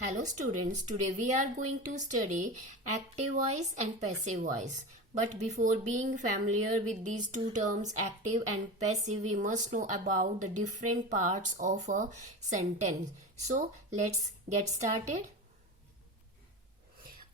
Hello students, today we are going to study active voice and passive voice. But before being familiar with these two terms, active and passive, we must know about the different parts of a sentence. So let's get started.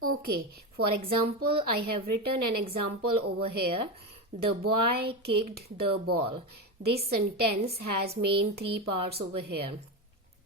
Okay, for example, I have written an example over here. The boy kicked the ball. This sentence has main three parts over here.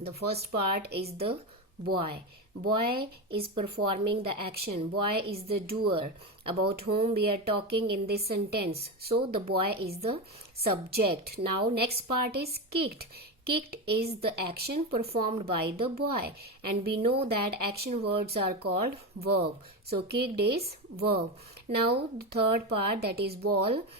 The first part is the boy. Boy is performing the action. Boy is the doer about whom we are talking in this sentence. So the boy is the subject. Now next part is kicked. Kicked is the action performed by the boy, and we know that action words are called verb. So kicked is verb. Now the third part, that is ball,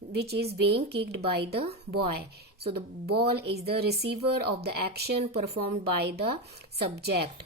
which is being kicked by the boy. So the ball is the receiver of the action performed by the subject.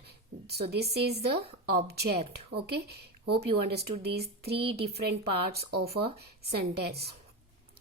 So this is the object. Okay, hope you understood these three different parts of a sentence.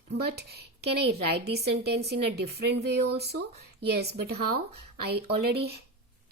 But can I write this sentence in a different way also? Yes, but how? I already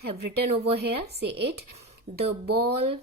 have written over here. Say it. The ball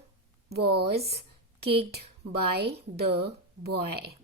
was kicked by the boy.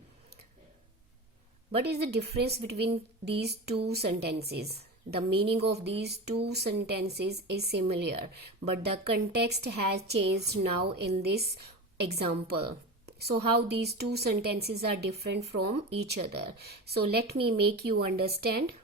What is the difference between these two sentences? The meaning of these two sentences is similar, but the context has changed now in this example. So how these two sentences are different from each other? So let me make you understand.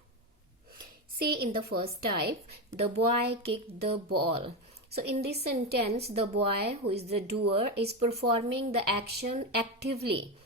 Say in the first type, the boy kicked the ball. So in this sentence, the boy, who is the doer, is performing the action actively.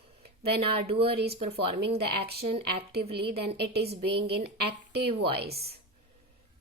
When our doer is performing the action actively, then it is being in active voice.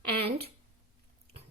And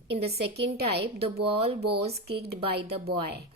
in the second type, the ball was kicked by the boy.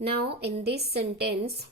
Now in this sentence,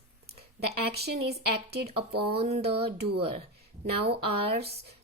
the action is acted upon the doer. Now our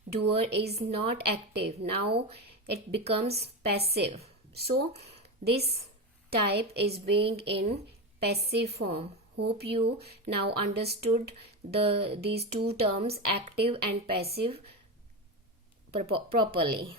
doer is not active. Now it becomes passive. So this type is being in passive form. Hope you now understood these two terms, active and passive, properly.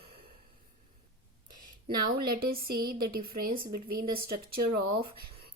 Now let us see the difference between the structure of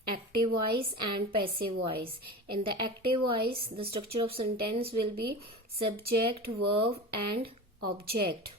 active voice and passive voice. In the active voice, the structure of sentence will be subject, verb and object.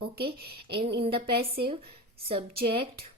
Okay, and in the passive, subject,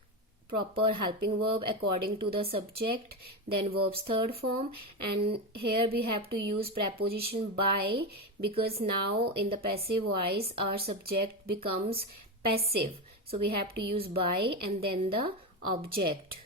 proper helping verb according to the subject, then verb's third form, and here we have to use preposition by, because now in the passive voice our subject becomes passive, so we have to use by and then the object.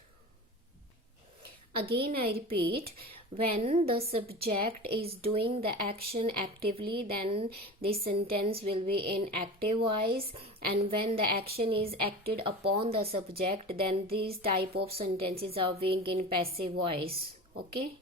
Again I repeat, when the subject is doing the action actively, then this sentence will be in active voice, and when the action is acted upon the subject, then these type of sentences are being in passive voice. Okay,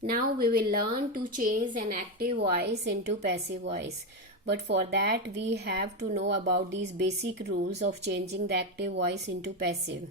now we will learn to change an active voice into passive voice, but for that we have to know about these basic rules of changing the active voice into passive.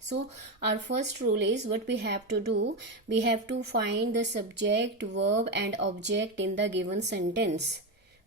So our first rule is, what we have to do, we have to find the subject, verb and object in the given sentence.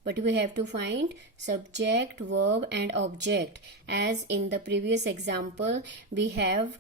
But we have to find subject, verb and object. As in the previous example, we have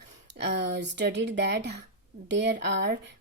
studied that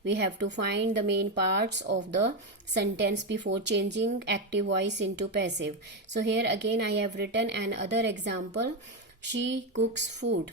we have to find the main parts of the sentence before changing active voice into passive. So here again I have written another example. She cooks food.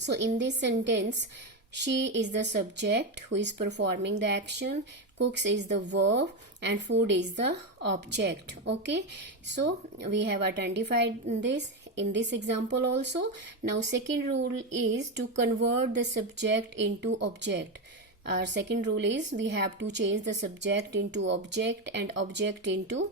So in this sentence, she is the subject who is performing the action, cooks is the verb and food is the object. Okay, so we have identified this in this example also. Now second rule is to convert the subject into object. Our second rule is we have to change the subject into object and object into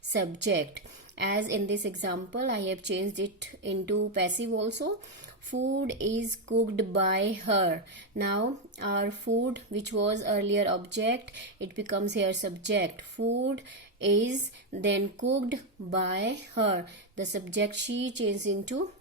subject. As in this example, I have changed it into passive also. Food is cooked by her. Now our food, which was earlier object, it becomes here subject. Food is then cooked by her. The subject she changed into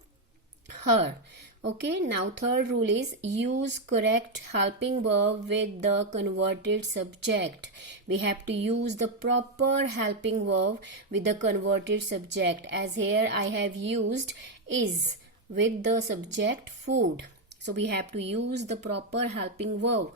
her. Okay, now third rule is use correct helping verb with the converted subject. We have to use the proper helping verb with the converted subject. As here I have used is with the subject food. So we have to use the proper helping verb.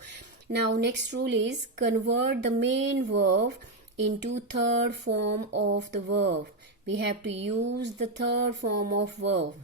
Now next rule is convert the main verb into third form of the verb. We have to use the third form of verb.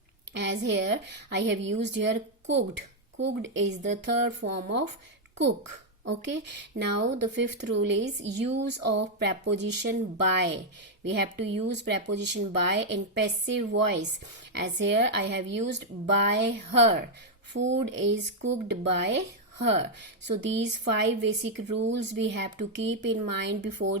As here I have used here cooked. Cooked is the third form of cook. Okay, now the fifth rule is use of preposition by. We have to use preposition by in passive voice. As here I have used by her. Food is cooked by her. So these 5 basic rules we have to keep in mind before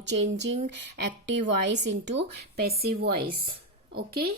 changing active voice into passive voice. Okay.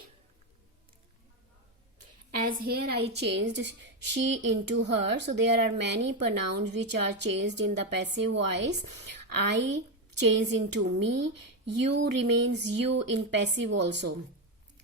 As here I changed she into her, so there are many pronouns which are changed in the passive voice. I changed into me, you remains you in passive also.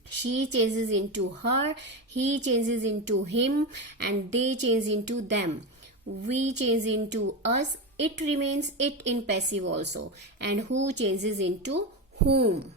She changes into her, he changes into him, and they change into them. We change into us, it remains it in passive also, and who changes into whom.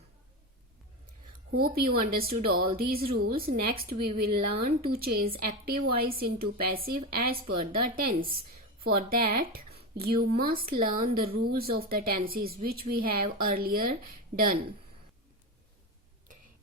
Hope you understood all these rules. Next we will learn to change active voice into passive as per the tense. For that you must learn the rules of the tenses which we have earlier done.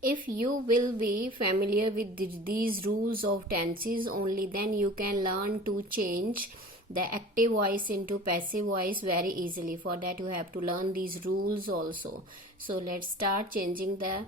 If you will be familiar with these rules of tenses, only then you can learn to change the active voice into passive voice very easily. For that you have to learn these rules also. So let's start changing the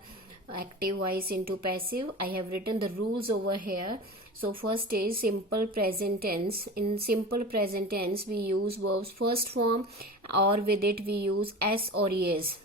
active voice into passive. I have written the rules over here. So first is simple present tense. In simple present tense we use verbs first form, or with it we use s or es.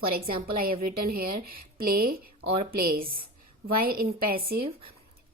For example, I have written here play or plays. While in passive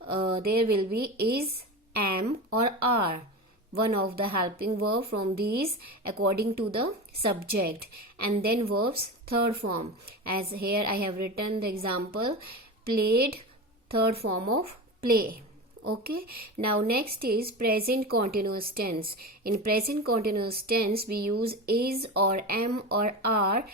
there will be is, am or are, one of the helping verb from these according to the subject, and then verbs third form. As here I have written the example played, third form of play. Okay, now next is present continuous tense. In present continuous tense we use is or am or are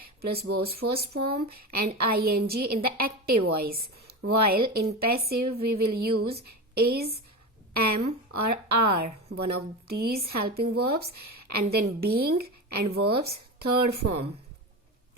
plus verbs first form and ing in the active voice. While in passive we will use is, am or are, one of these helping verbs, and then being and verbs third form.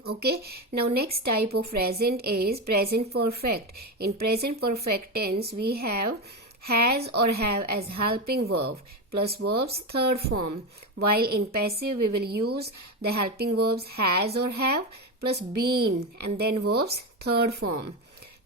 Okay, now next type of present is present perfect. In present perfect tense we have has or have as helping verb plus verbs third form, while in passive we will use the helping verbs has or have plus been and then verbs third form.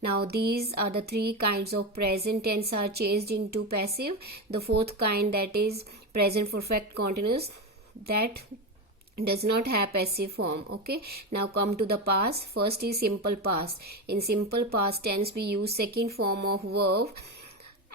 Now these are the 3 kinds of present tense are changed into passive. The fourth kind, that is present perfect continuous, that does not have passive form. Okay, now come to the past. First is simple past. In simple past tense we use second form of verb,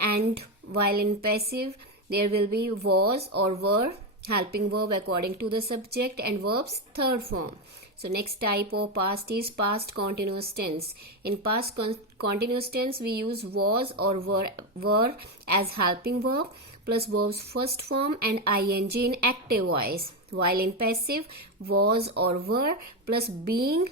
and while in passive there will be was or were helping verb according to the subject and verbs third form. So next type of past is past continuous tense. In past continuous tense we use was or were as helping verb plus verbs first form and ing in active voice, while in passive was or were plus being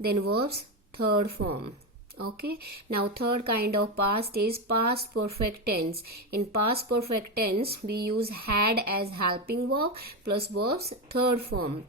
then verbs third form. Okay, now third kind of past is past perfect tense. In past perfect tense we use had as helping verb plus verbs third form,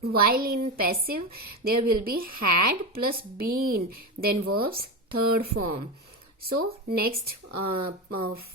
while in passive there will be had plus been then verbs third form. So next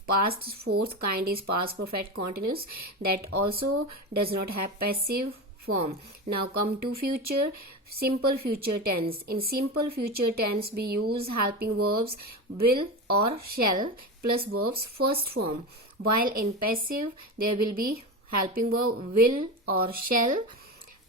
past fourth kind is past perfect continuous, that also does not have passive form. Now come to future, simple future tense. In simple future tense we use helping verbs will or shall plus verbs first form, while in passive there will be helping verb will or shall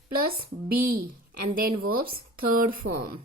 plus be and then verbs third form.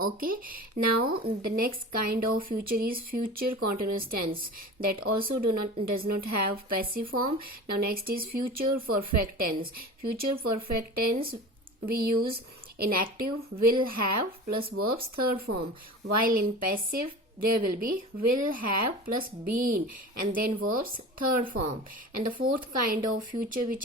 Okay, now the next kind of future is future continuous tense, that also does not have passive form. Now next is future perfect tense. Future perfect tense we use in active will have plus verbs third form, while in passive there will be will have plus been and then verbs third form. And the fourth kind of future, which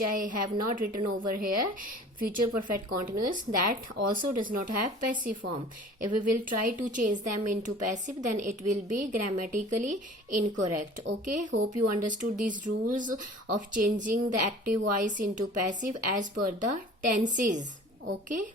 I have not written over here, future perfect continuous that also does not have passive form. If we will try to change them into passive, then it will be grammatically incorrect. Okay, hope you understood these rules of changing the active voice into passive as per the tenses. Okay,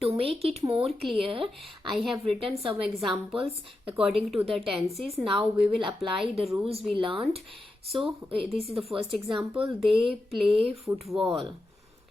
to make it more clear, I have written some examples according to the tenses. Now we will apply the rules we learned. So this is the first example. They play football.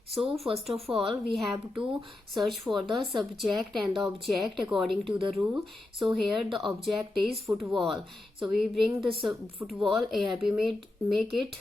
So first of all, we have to search for the subject and the object according to the rule. So here the object is football. So we bring the football here. We make it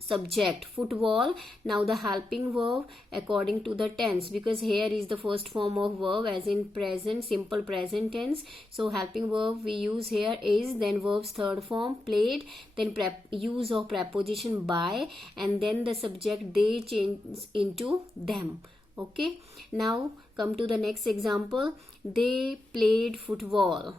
subject football. Now the helping verb according to the tense, because here is the first form of verb as in present, simple present tense. So helping verb we use here is, then verb's third form played, then use of preposition by, and then the subject they change into them. Okay, now come to the next example. They played football.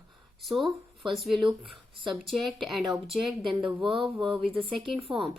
So first we look subject and object, then the verb is the second form.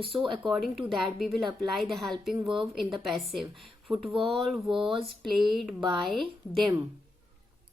So according to that we will apply the helping verb in the passive. Football was played by them.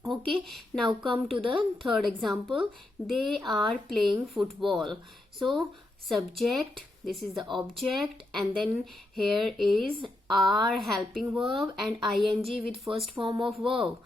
Okay, now come to the third example. They are playing football. So subject, this is the object, and then here is are helping verb and ing with first form of verb.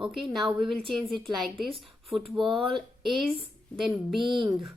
Okay, now we will change it like this. Football is, then being,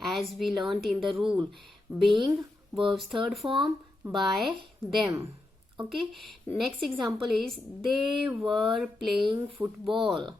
as we learnt in the rule. Being, verb's third form, by them. Okay, next example is they were playing football.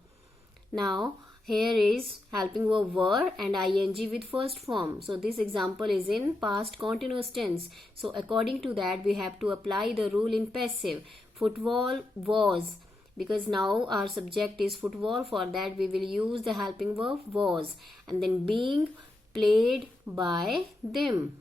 Now here is helping verb were and ing with first form. So this example is in past continuous tense. So according to that we have to apply the rule in passive. Football was, because now our subject is football, for that we will use the helping verb was, and then being played by them.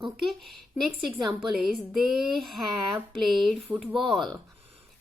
Okay, next example is they have played football.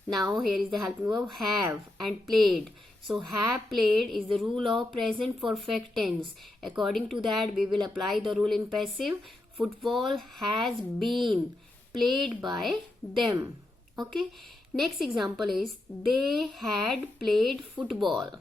Now here is the helping verb have and played. So have played is the rule of present perfect tense. According to that we will apply the rule in passive. Football has been played by them. Okay, next example is they had played football.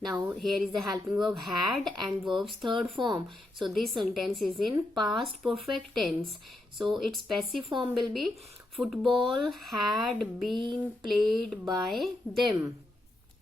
Now here is the helping verb had and verb's third form. So this sentence is in past perfect tense. So its passive form will be football had been played by them.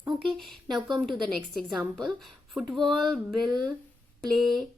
Okay, now come to the next example. Football will play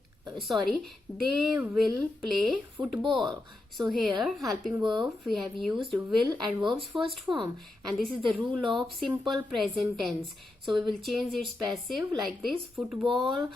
they will play football. So here helping verb we have used will and verb's first form, and this is the rule of simple present tense. So we will change its passive like this. Football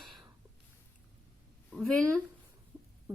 will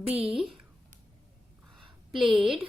be played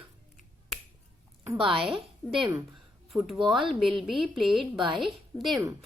by them. Football will be played by them.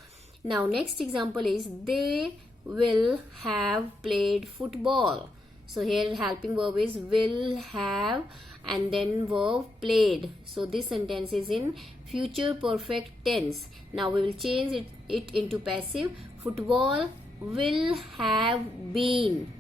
Now next example is they will have played football. So here helping verb is will have and then verb played. So this sentence is in future perfect tense. Now we will change it into passive. Football will have been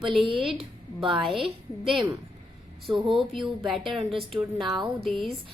played by them. So hope you better understood now these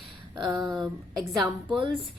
examples,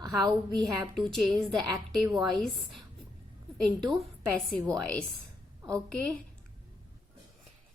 how we have to change the active voice into passive voice. Okay,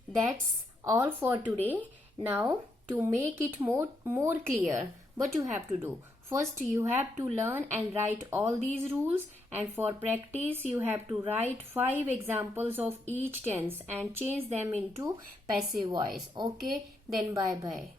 that's all for today. Now to make it more clear, what you have to do, first you have to learn and write all these rules, and for practice you have to write 5 examples of each tense and change them into passive voice. Okay, then bye bye.